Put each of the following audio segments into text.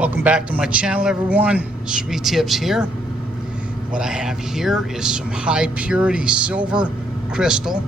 Welcome back to my channel, everyone. 3 Tips here. What I have here is some high purity silver crystal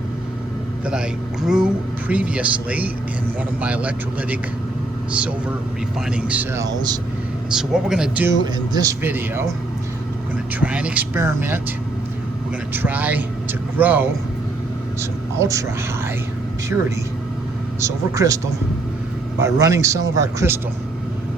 that I grew previously in one of my electrolytic silver refining cells. So what we're going to do in this video, we're going to try an experiment. We're going to try to grow some ultra high purity silver crystal by running some of our crystal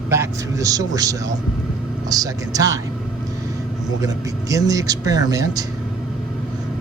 back through the silver cell a second time. And we're going to begin the experiment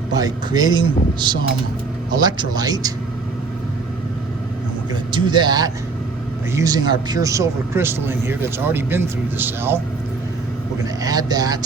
by creating some electrolyte, and we're going to do that by using our pure silver crystal in here that's already been through the cell. We're going to add that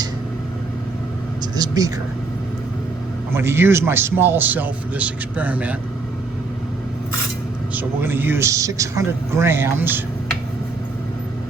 to this beaker. I'm going to use my small cell for this experiment, so we're going to use 600 grams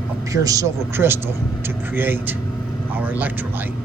of pure silver crystal to create our electrolyte.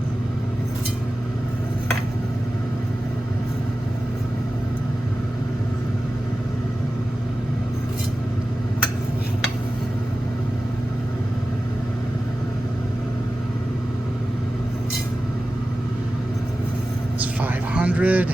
It's 500.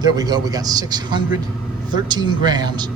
There we go. We got 613 grams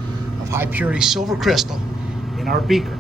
of high purity silver crystal in our beaker.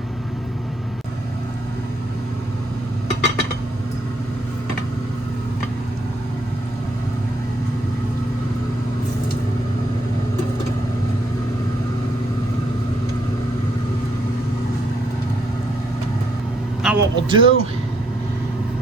Now what we'll do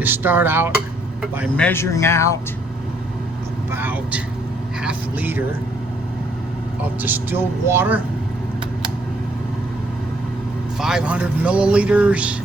is start out by measuring out about half liter of distilled water, 500 milliliters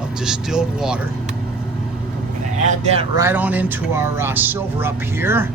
of distilled water. We're going to add that right on into our silver up here.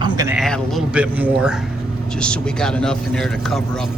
I'm going to add a little bit more just so we got enough in there to cover up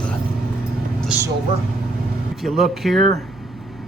the silver. If you look here,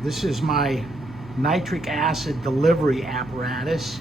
this is my nitric acid delivery apparatus,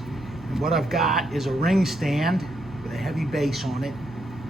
and what I've got is a ring stand with a heavy base on it,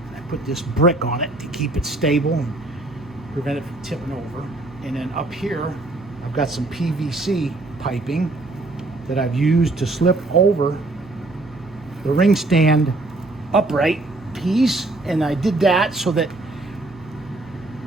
and I put this brick on it to keep it stable and prevent it from tipping over. And then up here I've got some PVC piping that I've used to slip over the ring stand upright piece, and I did that so that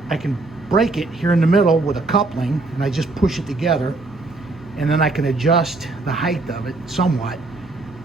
I can break it here in the middle with a coupling, and I just push it together, and then I can adjust the height of it somewhat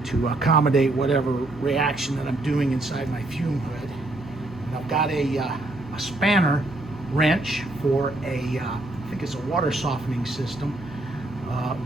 to accommodate whatever reaction that I'm doing inside my fume hood. And I've got a spanner wrench for I think it's a water softening system,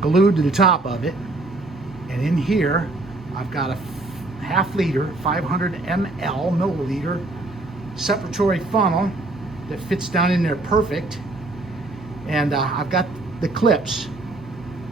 glued to the top of it. And in here I've got a half liter, 500 milliliter separatory funnel that fits down in there perfect. And I've got the clips.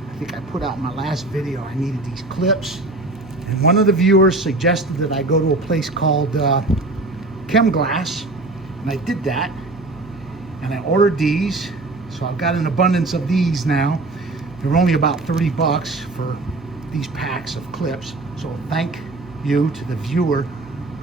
I think I put out in my last video I needed these clips, and one of the viewers suggested that I go to a place called Chemglass, and I did that, and I ordered these, so I've got an abundance of these now. They're only about 30 bucks for these packs of clips, so thank you to the viewer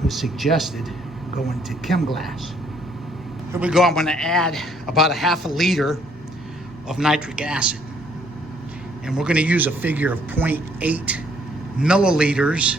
who suggested going to Chemglass. Here we go. I'm going to add about a half a liter of nitric acid. And we're going to use a figure of 0.8 milliliters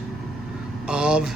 of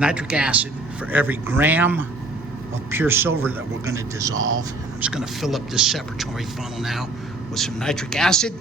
nitric acid for every gram of pure silver that we're going to dissolve. I'm just going to fill up this separatory funnel now with some nitric acid.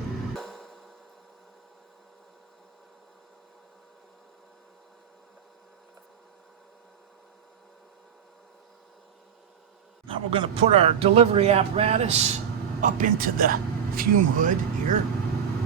Now we're going to put our delivery apparatus up into the fume hood here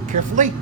carefully.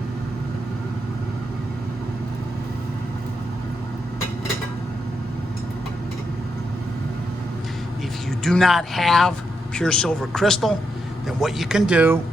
If you do not have pure silver crystal, then what you can do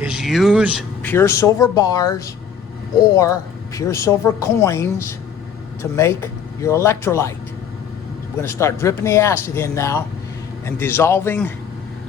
is use pure silver bars or pure silver coins to make your electrolyte. We're going to start dripping the acid in now and dissolving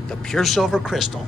the pure silver crystal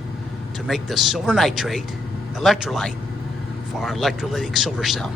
to to make the silver nitrate electrolyte for our electrolytic silver cell.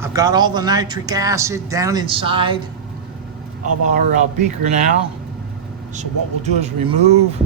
I've got all the nitric acid down inside of our beaker now. So what we'll do is remove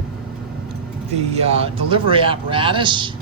the delivery apparatus,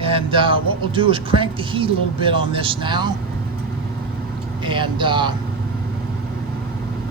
and what we'll do is crank the heat a little bit on this now and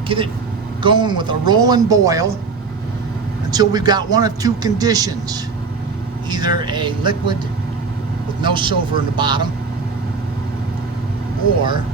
get it going with a rolling boil until we've got one of two conditions: either a liquid with no silver in the bottom, or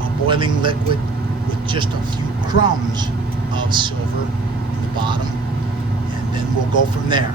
a boiling liquid with just a few crumbs of silver in the bottom, and then we'll go from there.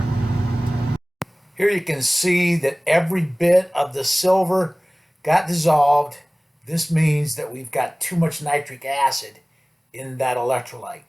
Here you can see that every bit of the silver got dissolved. This means that we've got too much nitric acid in that electrolyte.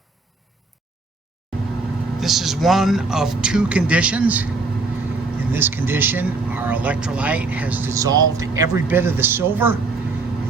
This is one of two conditions. In this condition, our electrolyte has dissolved every bit of the silver.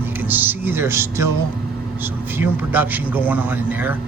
You can see there's still some fume production going on in there,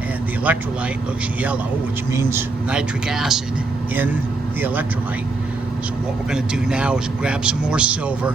and the electrolyte looks yellow, which means nitric acid in the electrolyte. So what we're going to do now is grab some more silver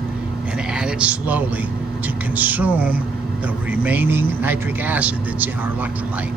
and add it slowly to consume the remaining nitric acid that's in our electrolyte.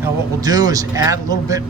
Now what we'll do is add a little bit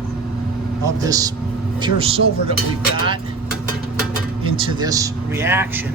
of this pure silver that we've got into this reaction.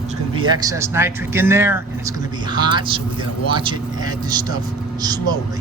There's going to be excess nitric in there, and it's going to be hot, so we got to watch it and add this stuff slowly.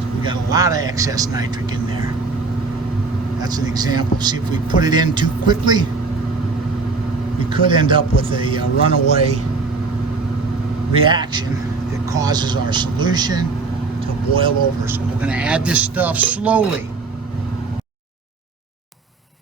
So we got a lot of excess nitric in there. That's an example. See, if we put it in too quickly, we could end up with a runaway reaction that causes our solution to boil over. So we're going to add this stuff slowly.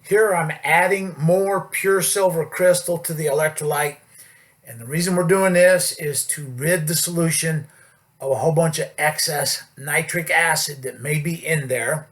Here I'm adding more pure silver crystal to the electrolyte, and the reason we're doing this is to rid the solution of a whole bunch of excess nitric acid that may be in there.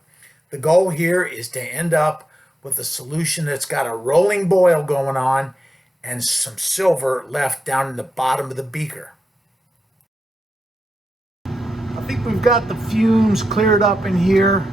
The goal here is to end up with a solution that's got a rolling boil going on and some silver left down in the bottom of the beaker. I think we've got the fumes cleared up in here,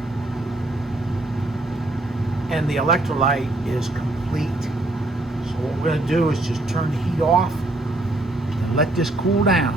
and the electrolyte is complete. So what we're going to do is just turn the heat off and let this cool down.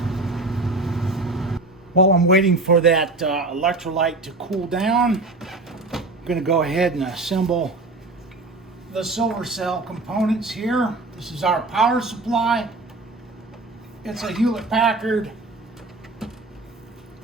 While I'm waiting for that electrolyte to cool down, I'm going to go ahead and assemble the silver cell components here. This is our power supply. It's a Hewlett-Packard.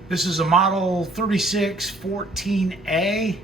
This is a model 3614A,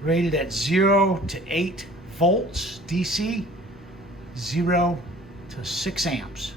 rated at 0 to 8 volts DC, 0 to 6 amps.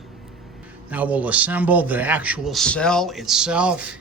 Now we'll assemble the actual cell itself.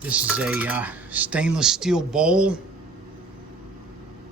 This is a stainless steel bowl,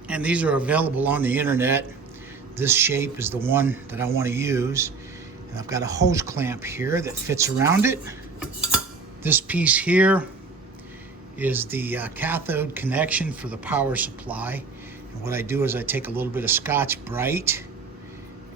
and these are available on the internet. This shape is the one that I want to use, and I've got a hose clamp here that fits around it. This piece here is the cathode connection for the power supply, and what I do is I take a little bit of Scotch-Brite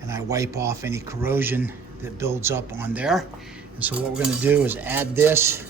and I wipe off any corrosion that builds up on there. And so what we're going to do is add this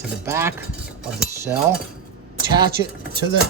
to the back of the cell, attach it to the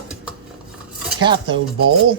cathode bowl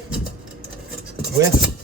with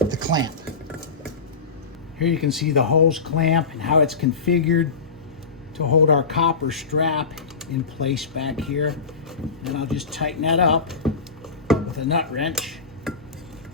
the clamp. Here you can see the hose clamp and how it's configured to hold our copper strap in place back here. And I'll just tighten that up with a nut wrench,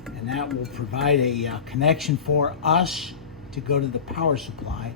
and that will provide a connection for us to go to the power supply,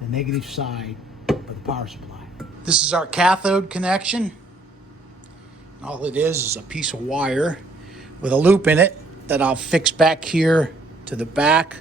the negative side of the power supply. This is our cathode connection. All it is a piece of wire with a loop in it that I'll fix back here to the back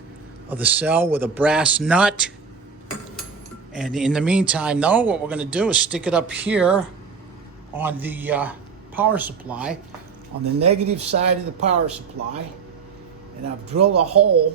of the cell with a brass nut. And in the meantime, now what we're going to do is stick it up here on the power supply, on the negative side of the power supply. And I've drilled a hole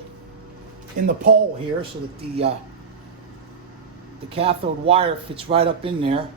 in the pole here so that the cathode wire fits right up in there,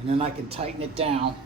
and then I can tighten it down.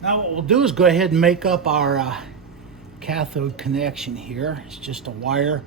Now what we'll do is go ahead and make up our cathode connection here. It's just a wire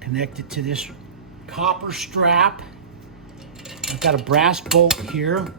connected to this copper strap. I've got a brass bolt here.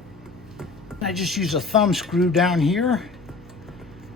I just use a thumb screw down here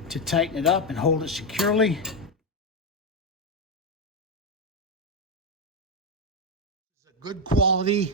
to tighten it up and hold it securely. It's a good quality,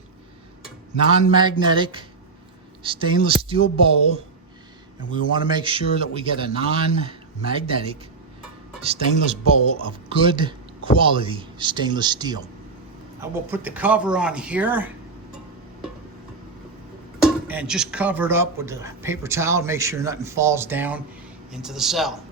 non-magnetic stainless steel bowl, and we want to make sure that we get a non-magnetic stainless bowl of good quality stainless steel. I will put the cover on here and just cover it up with a paper towel to make sure nothing falls down into the cell.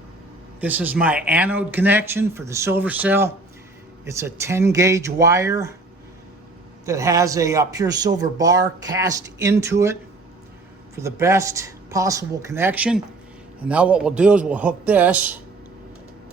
This is my anode connection for the silver cell. It's a 10 gauge wire that has a pure silver bar cast into it for the best possible connection. And now what we'll do is we'll hook this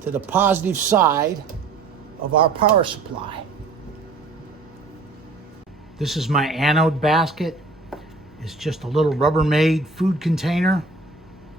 to the positive side of our power supply. This is my anode basket. It's just a little Rubbermaid food container,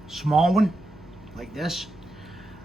small one, like this.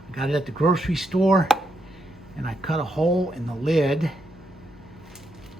I got it at the grocery store, and I cut a hole in the lid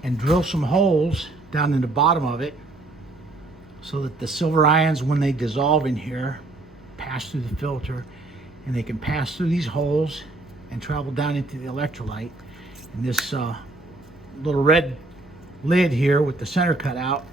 and drill some holes down in the bottom of it so that the silver ions, when they dissolve in here, pass through the filter, and they can pass through these holes and travel down into the electrolyte. And this little red lid here with the center cut out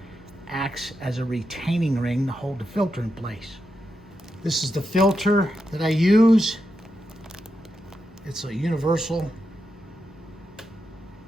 acts as a retaining ring to hold the filter in place. This is the filter that I use. It's a universal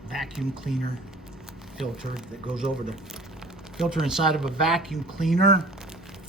vacuum cleaner filter that goes over the filter inside of a vacuum cleaner.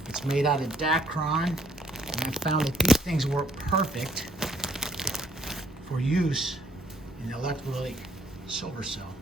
It's made out of Dacron, and I found that these things work perfect for use in the electrolytic silver cell.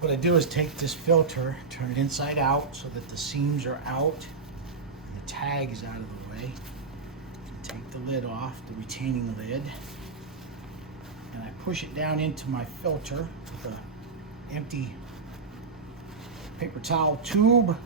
What I do is take this filter, turn it inside out so that the seams are out and the tag is out of the way. Take the lid off, the retaining lid, and I push it down into my filter with an empty paper towel tube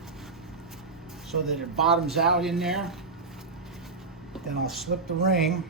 so that it bottoms out in there. Then I'll slip the ring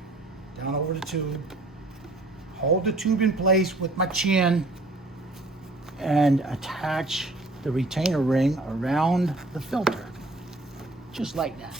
down over the tube, hold the tube in place with my chin, and attach the retainer ring around the filter, just like that.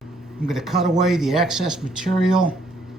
I'm going to cut away the excess material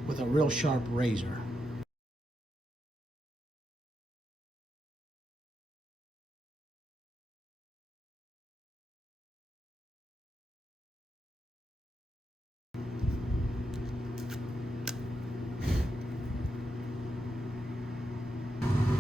with a real sharp razor.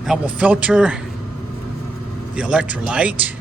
Now we'll filter the electrolyte.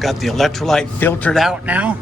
Got the electrolyte filtered out now.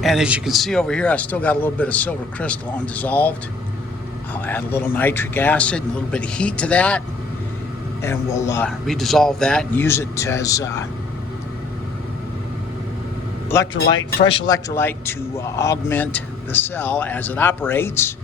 And as you can see over here, I still got a little bit of silver crystal undissolved. I'll add a little nitric acid and a little bit of heat to that, and we'll redissolve that and use it as electrolyte, fresh electrolyte, to augment the cell as it operates,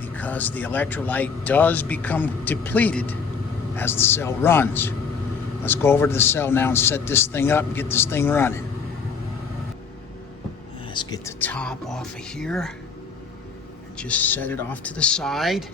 because the electrolyte does become depleted as the cell runs. Let's go over to the cell now and set this thing up and get this thing running. Let's get the top off of here and just set it off to the side.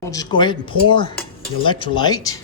We'll just go ahead and pour the electrolyte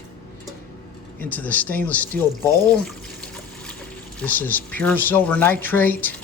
into the stainless steel bowl. This is pure silver nitrate,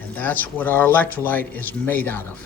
and that's what our electrolyte is made out of.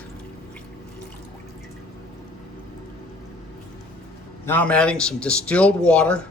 Now I'm adding some distilled water,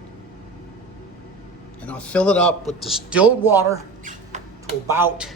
and I'll fill it up with distilled water to about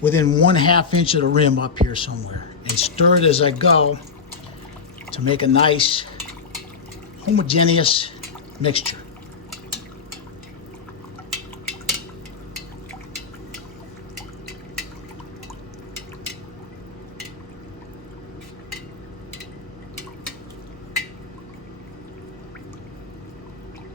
within 1/2 inch of the rim up here somewhere, and stir it as I go to make a nice homogeneous mixture.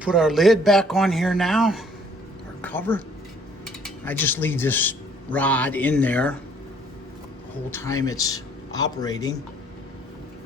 Put our lid back on here now, our cover. I just leave this rod in there the whole time it's operating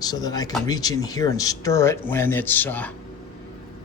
so that I can reach in here and stir it when it's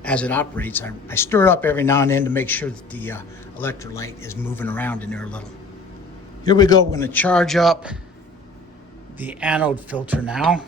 as it operates. I stir it up every now and then to make sure that the electrolyte is moving around in there a little. Here we go. We're going to charge up the anode filter now,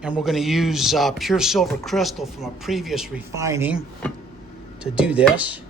and we're going to use pure silver crystal from a previous refining to do this.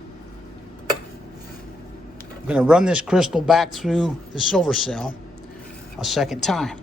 I'm going to run this crystal back through the silver cell a second time.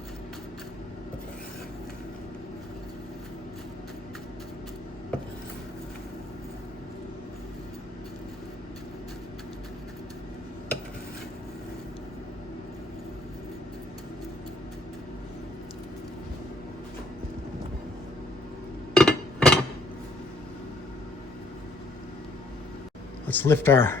Let's lift our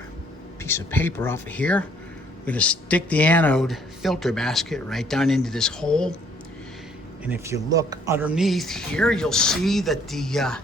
piece of paper off of here. We're going to stick the anode filter basket right down into this hole. And if you look underneath here, you'll see that the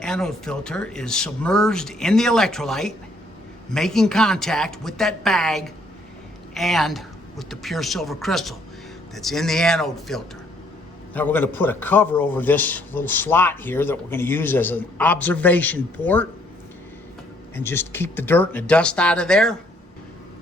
anode filter is submerged in the electrolyte, making contact with that bag and with the pure silver crystal that's in the anode filter. Now we're going to put a cover over this little slot here that we're going to use as an observation port, and just keep the dirt and the dust out of there.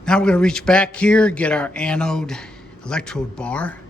Now we're going to reach back here, get our anode electrode bar,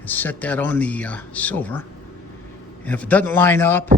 and set that on the silver. And if it doesn't line up,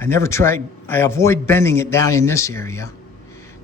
I avoid bending it down in this area.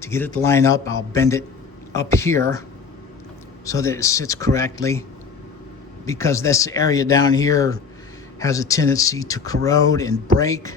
To get it to line up, I'll bend it up here so that it sits correctly, because this area down here has a tendency to corrode and break.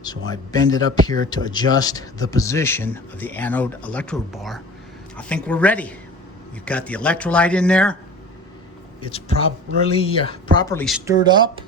So I bend it up here to adjust the position of the anode electrode bar. I think we're ready. We've got the electrolyte in there. It's properly stirred up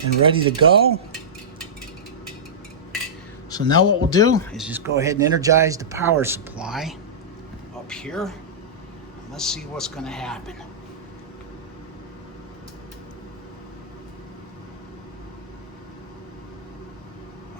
and ready to go. So now what we'll do is just go ahead and energize the power supply up here. And let's see what's going to happen.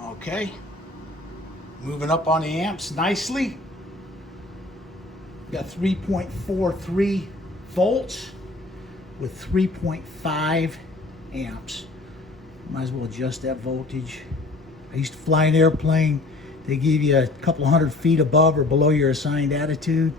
Okay, moving up on the amps nicely. We've got 3.43 volts with 3.5 amps. Might as well adjust that voltage. I used to fly an airplane. They give you a couple hundred feet above or below your assigned altitude,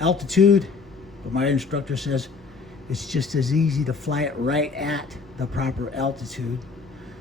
but my instructor says it's just as easy to fly it right at the proper altitude.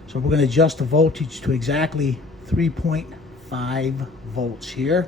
So we're going to adjust the voltage to exactly 3.5 volts here.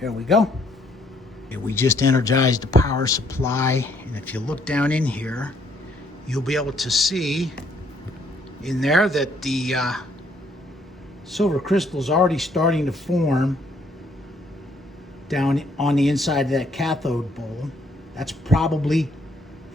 There we go. And we just energized the power supply. And if you look down in here, you'll be able to see in there that the silver crystal is already starting to form down on the inside of that cathode bowl. That's probably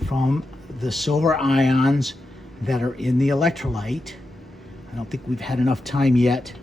from the silver ions that are in the electrolyte. I don't think we've had enough time yet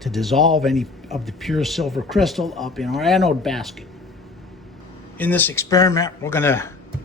to dissolve any of the pure silver crystal up in our anode basket. In this experiment, we're going to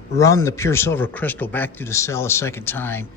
run the pure silver crystal back through the cell a second time.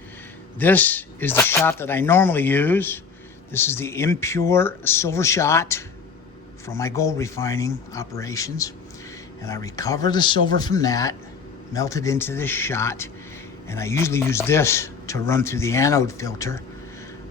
This is the shot that I normally use. This is the impure silver shot from my gold refining operations. And I recover the silver from that, melt it into this shot, and I usually use this to run through the anode filter.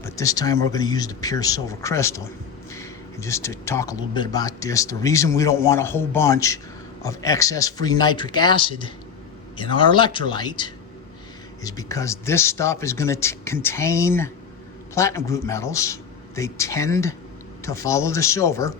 But this time we're going to use the pure silver crystal. And just to talk a little bit about this, the reason we don't want a whole bunch of excess free nitric acid in our electrolyte is because this stuff is going to contain platinum group metals. They tend to follow the silver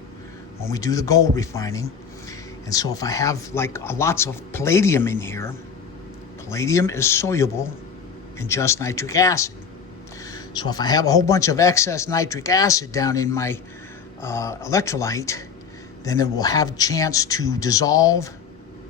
when we do the gold refining. And so if I have like lots of palladium in here, palladium is soluble in just nitric acid. So if I have a whole bunch of excess nitric acid down in my electrolyte, then it will have a chance to dissolve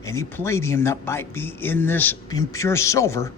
any palladium that might be in this impure silver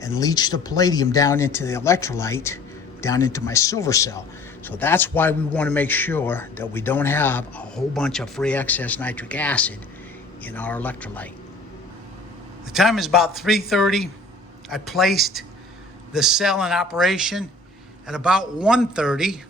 and leach the palladium down into the electrolyte, down into my silver cell. So that's why we want to make sure that we don't have a whole bunch of free excess nitric acid in our electrolyte. The time is about 3:30. I placed the cell in operation at about 1:30.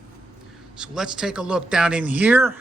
So let's take a look down in here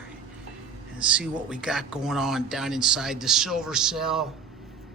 and see what we got going on down inside the silver cell.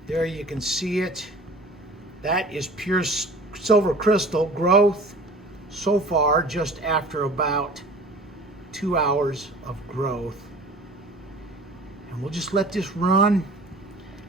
There you can see it. That is pure silver crystal growth so far, just after about 2 hours of growth. And we'll just let this run.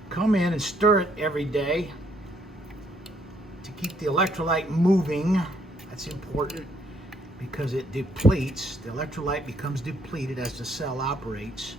Come in and stir it every day to keep the electrolyte moving. That's important because it depletes. The electrolyte becomes depleted as the cell operates.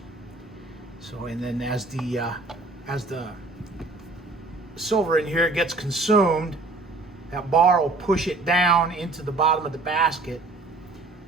So, and then as the silver in here gets consumed, that bar will push it down into the bottom of the basket,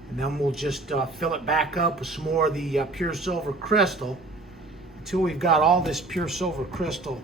and then we'll just fill it back up with some more of the pure silver crystal until we've got all this pure silver crystal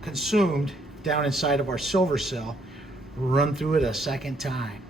consumed down inside of our silver cell. We'll run through it a second time.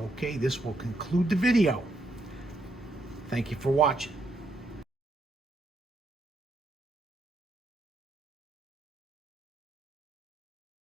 Okay, this will conclude the video. Thank you for watching.